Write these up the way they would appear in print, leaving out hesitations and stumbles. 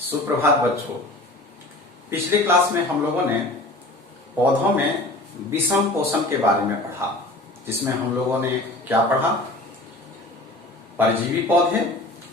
सुप्रभात बच्चों। पिछले क्लास में हम लोगों ने पौधों में विषम पोषण के बारे में पढ़ा, जिसमें हम लोगों ने क्या पढ़ा? परजीवी पौधे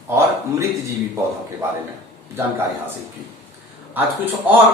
और मृतजीवी पौधों के बारे में जानकारी हासिल की। आज कुछ और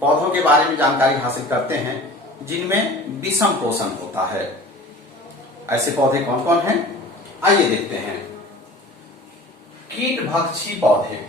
पौधों के बारे में जानकारी हासिल करते हैं जिनमें विषम पोषण होता है। ऐसे पौधे कौन कौन हैं, आइए देखते हैं। कीटभक्षी पौधे,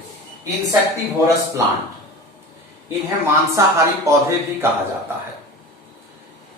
इंसेक्टिवोरस प्लांट, इन्हें मांसाहारी पौधे भी कहा जाता है।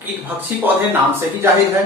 कीटभक्षी पौधे नाम से ही जाहिर है,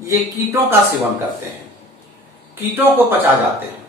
ये कीटों का सेवन करते हैं, कीटों को पचा जाते हैं।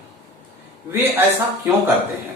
वे ऐसा क्यों करते हैं?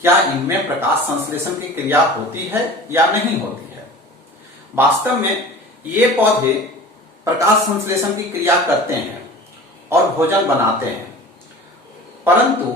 क्या इनमें प्रकाश संश्लेषण की क्रिया होती है या नहीं होती है? वास्तव में ये पौधे प्रकाश संश्लेषण की क्रिया करते हैं और भोजन बनाते हैं, परंतु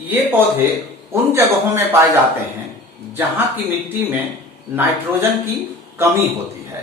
ये पौधे उन जगहों में पाए जाते हैं जहां की मिट्टी में नाइट्रोजन की कमी होती है,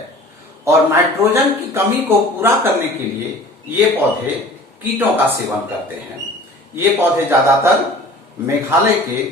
और नाइट्रोजन की कमी को पूरा करने के लिए ये पौधे कीटों का सेवन करते हैं। ये पौधे ज्यादातर मेघालय के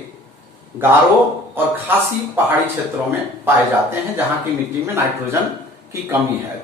गारो और खासी पहाड़ी क्षेत्रों में पाए जाते हैं, जहां की मिट्टी में नाइट्रोजन की कमी है।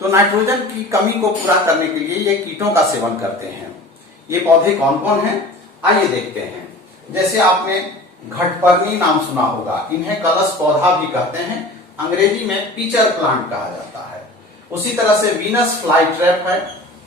तो नाइट्रोजन की कमी को पूरा करने के लिए ये कीटों का सेवन करते हैं। ये पौधे कौन कौन हैं, आइए देखते हैं। जैसे आपने घटपर्णी नाम सुना होगा, इन्हें कलश पौधा भी कहते हैं, अंग्रेजी में पीचर प्लांट कहा जाता है। उसी तरह से वीनस फ्लाई ट्रैप है,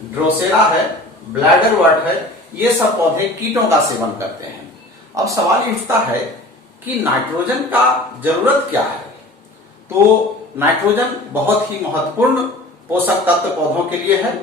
ड्रोसेरा है, ब्लैडर वर्ट है। ये सब पौधे कीटों का सेवन करते हैं। अब सवाल ये उठता है कि नाइट्रोजन का जरूरत क्या है? तो नाइट्रोजन बहुत ही महत्वपूर्ण पोषक तत्व पौधों के लिए है,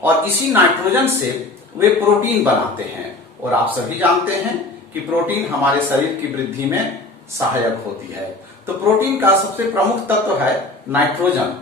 और इसी नाइट्रोजन से वे प्रोटीन बनाते हैं। और आप सभी जानते हैं कि प्रोटीन हमारे शरीर की वृद्धि में सहायक होती है। तो प्रोटीन का सबसे प्रमुख तत्व है नाइट्रोजन।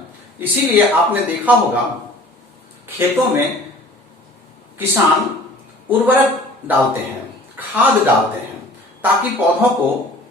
इसीलिए आपने देखा होगा खेतों में किसान उर्वरक डालते हैं, खाद डालते हैं, ताकि पौधों को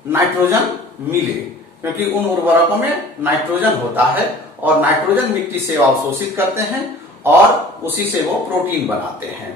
नाइट्रोजन मिले, क्योंकि उन उर्वरकों में नाइट्रोजन होता है और नाइट्रोजन मिट्टी से अवशोषित करते हैं और उसी से वो प्रोटीन बनाते हैं।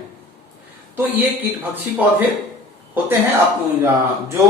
तो ये कीटभक्षी पौधे होते हैं जो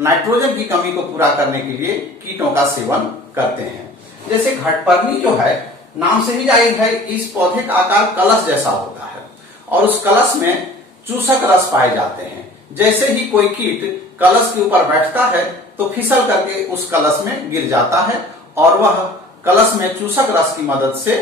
नाइट्रोजन की कमी को पूरा करने के लिए कीटों का सेवन करते हैं। जैसे घटपर्णी जो है, नाम से ही जाहिर है, इस पौधे का आकार कलश जैसा होता है और उस कलश में चूसक रस पाए जाते हैं। जैसे ही कोई कीट कलश के ऊपर बैठता है तो फिसल करके उस कलश में गिर जाता है, और वह कलश में चूसक रस की मदद से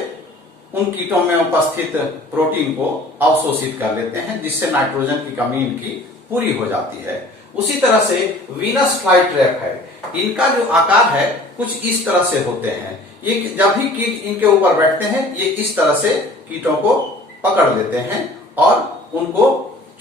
उन कीटों में उपस्थित प्रोटीन को अवशोषित कर लेते हैं, जिससे नाइट्रोजन की कमी इनकी पूरी हो जाती है। उसी तरह से वीनस फ्लाई ट्रैप है, इनका जो आकार है कुछ इस तरह से होते हैं। ये जब भी कीट इनके ऊपर बैठते हैं, ये इस तरह से कीटों को पकड़ लेते हैं और उनको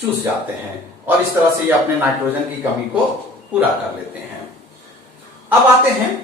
चूस जाते हैं, और इस तरह से ये अपने नाइट्रोजन की कमी को पूरा कर लेते हैं। अब आते हैं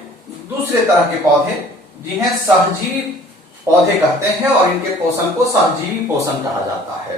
दूसरे तरह के पौधे, जिन्हें सहजीवी पौधे कहते हैं, और इनके पोषण को सहजीवी पोषण कहा जाता है,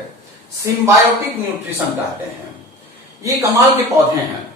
सिम्बायोटिक न्यूट्रिशन कहते हैं। ये कमाल के पौधे हैं।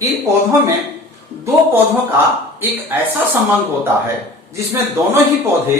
इन पौधों में दो पौधों का एक ऐसा संबंध होता है जिसमें दोनों ही पौधे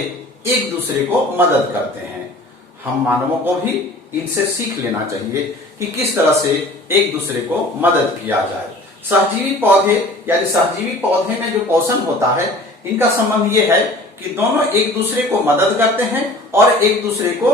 एक दूसरे को मदद करते हैं। हम मानवों को भी इनसे सीख लेना चाहिए कि किस तरह से एक दूसरे को मदद किया जाए। सहजीवी पौधे यानी सहजीवी पौधे में जो पोषण होता है, इनका संबंध ये है कि दोनों एक दूसरे को मदद करते हैं और एक दूसरे को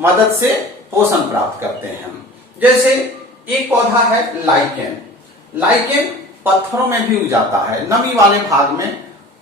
मदद से पोषण प्राप्त करते हैं। जैसे एक पौधा है लाइकेन। लाइकेन पत्थरों में भी उग जाता है, नमी वाले भाग में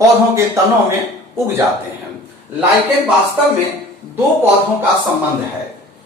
पौधों के तनों में उग जाते हैं। लाइकेन वास्तव में दो पौधों का संबंध है।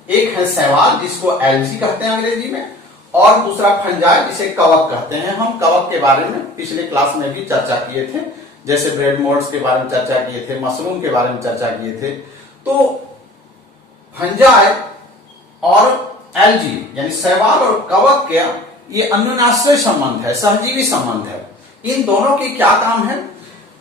एक है शैवाल, जिसको एल्गी कहते हैं अंग्रेजी में, और दूसरा फंजाई, जिसे कवक कहते हैं। हम कवक के बारे में पिछले क्लास में भी चर्चा किए थे, जैसे ब्रेड मोल्ड्स के बारे में चर्चा किए थे, मशरूम के बारे में चर्चा किए थे। तो फंजाई और एल्गी यानी शैवाल और कवक का ये अन्योन्याश्रय संबंध है, सहजीवी संबंध है। इन दोनों के क्या काम है?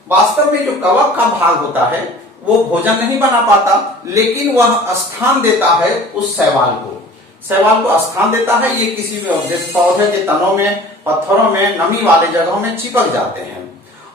वास्तव में जो कवक का भाग होता है वो भोजन नहीं बना पाता, लेकिन वह स्थान देता है उस शैवाल को। शैवाल को स्थान देता है। ये किसी भी पौधे के तनों में, पत्थरों में, नमी वाले जगहों में चिपक जाते हैं,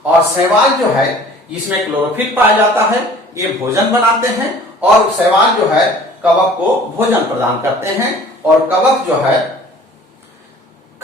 और शैवाल जो है इसमें क्लोरोफिल पाया जाता है, ये भोजन बनाते हैं, और शैवाल जो है कवक को भोजन प्रदान करते हैं, और कवक जो है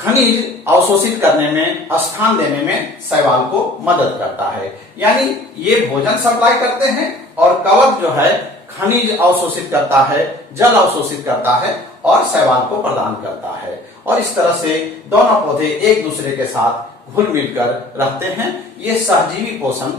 खनिज अवशोषित करने में, स्थान देने में शैवाल को मदद करता है। यानी ये भोजन सप्लाई करते हैं और कवक जो है खनिज अवशोषित करता है, जल अवशोषित करता है और शैवाल को प्रदान करता है। और इस तरह से दोनों पौधे एक दूसरे के साथ घुल मिलकर रहते हैं। ये सहजीवी पोषण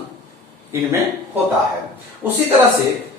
इनमें होता है। उसी तरह से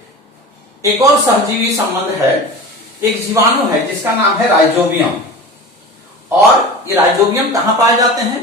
एक और सहजीवी संबंध है, एक जीवाणु है जिसका नाम है राइजोबियम। और ये राइजोबियम कहां पाए जाते हैं?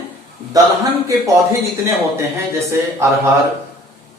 दलहन के पौधे जितने होते हैं, जैसे अरहर,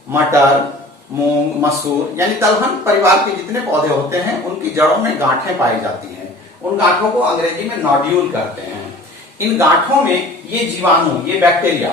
मटर, मूंग, मसूर, यानी दलहन परिवार के जितने पौधे होते हैं उनकी जड़ों में गांठें पाई जाती हैं। उन गांठों को अंग्रेजी में नोड्यूल कहते हैं। इन गांठों में ये जीवाणु, ये बैक्टीरिया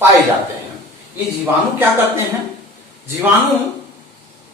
पाए जाते हैं। ये जीवाणु क्या करते हैं? जीवाणु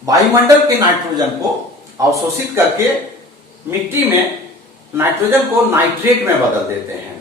वायुमंडल के नाइट्रोजन को अवशोषित करके मिट्टी में नाइट्रोजन को नाइट्रेट में बदल देते हैं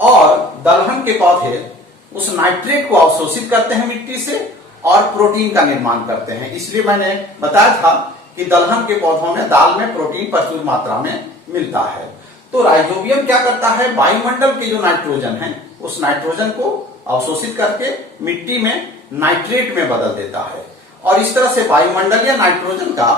और दलहन के पौधे उस नाइट्रेट को अवशोषित करते हैं मिट्टी से और प्रोटीन का निर्माण करते हैं। इसलिए मैंने बताया था कि दलहन के पौधों में, दाल में प्रोटीन प्रचुर मात्रा में मिलता है। तो राइजोबियम क्या करता है? वायुमंडल के जो नाइट्रोजन है उस नाइट्रोजन को अवशोषित करके मिट्टी में नाइट्रेट में बदल देता है और इस तरह से वायुमंडल या नाइट्रोजन का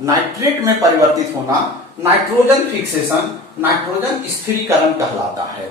नाइट्रेट में परिवर्तित होना नाइट्रोजन फिक्सेशन, नाइट्रोजन स्थिरीकरण कहलाता है।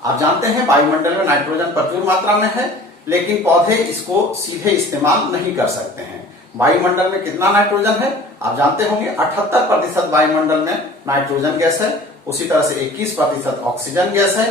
आप जानते हैं वायुमंडल में नाइट्रोजन प्रचुर मात्रा में है, लेकिन पौधे इसको सीधे इस्तेमाल नहीं कर सकते हैं। वायुमंडल में कितना नाइट्रोजन है आप जानते होंगे? 78% वायुमंडल में नाइट्रोजन गैस है। उसी तरह से 21% ऑक्सीजन गैस है,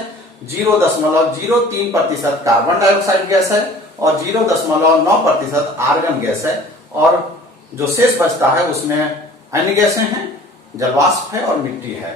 0.03% कार्बन डाइऑक्साइड गैस है और 0.9% आर्गन गैस है। और जो शेष बचता है उसमें अन्य गैसें हैं, जलवाष्प है और मिट्टी है।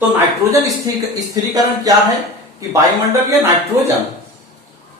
तो नाइट्रोजन स्थिरीकरण क्या है कि वायुमंडल या नाइट्रोजन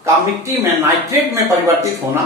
का मिट्टी में नाइट्रेट में परिवर्तित होना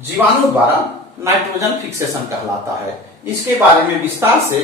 जीवाणु द्वारा नाइट्रोजन फिक्सेशन कहलाता है। इसके बारे में विस्तार से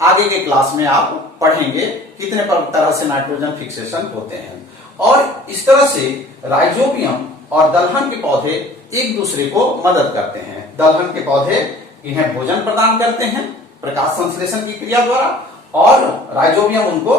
आगे के क्लास में आप पढ़ेंगे कितने तरह से नाइट्रोजन फिक्सेशन होते हैं। और इस तरह से राइजोबियम और दलहन के पौधे एक दूसरे को मदद करते हैं। दलहन के पौधे इन्हें भोजन प्रदान करते हैं प्रकाश संश्लेषण की क्रिया द्वारा और राइजोबियम उनको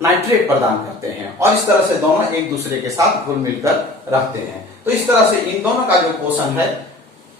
नाइट्रेट प्रदान करते हैं और इस तरह से दोनों एक दूसरे के साथ घुल मिलकर रहते हैं। तो इस तरह से इन दोनों का जो पोषण है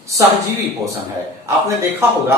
सहजीवी पोषण है। आपने देखा होगा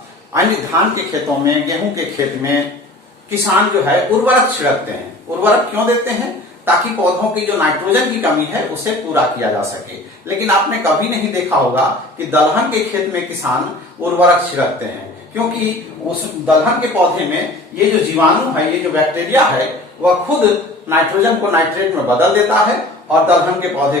अन्य धान के खेतों में, गेहूं के खेत में किसान जो है उर्वरक छिड़कते हैं। उर्वरक क्यों देते हैं? ताकि पौधों की जो नाइट्रोजन की कमी है उसे पूरा किया जा सके। लेकिन आपने कभी नहीं देखा होगा कि दलहन के खेत में किसान उर्वरक छिड़कते हैं, क्योंकि उस दलहन के पौधे में ये जो जीवाणु है, ये जो बैक्टीरिया है, वह खुद नाइट्रोजन को नाइट्रेट में बदल देता है और दलहन के पौधे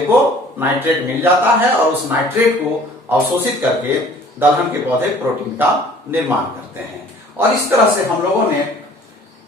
को नाइट्रेट मिल जाता है और उस नाइट्रेट को अवशोषित करके दलहन के पौधे प्रोटीन का निर्माण करते हैं। और इस तरह से हम लोगों ने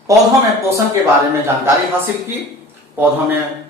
पौधों में पोषण के बारे में जानकारी हासिल की। पौधों में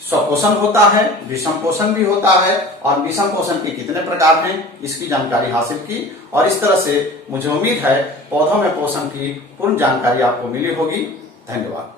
स्वपोषण होता है, विषम पोषण भी होता है और विषम पोषण के कितने प्रकार हैं इसकी जानकारी हासिल की। और इस तरह से मुझे उम्मीद है पौधों में पोषण की पूर्ण जानकारी आपको मिली होगी। धन्यवाद।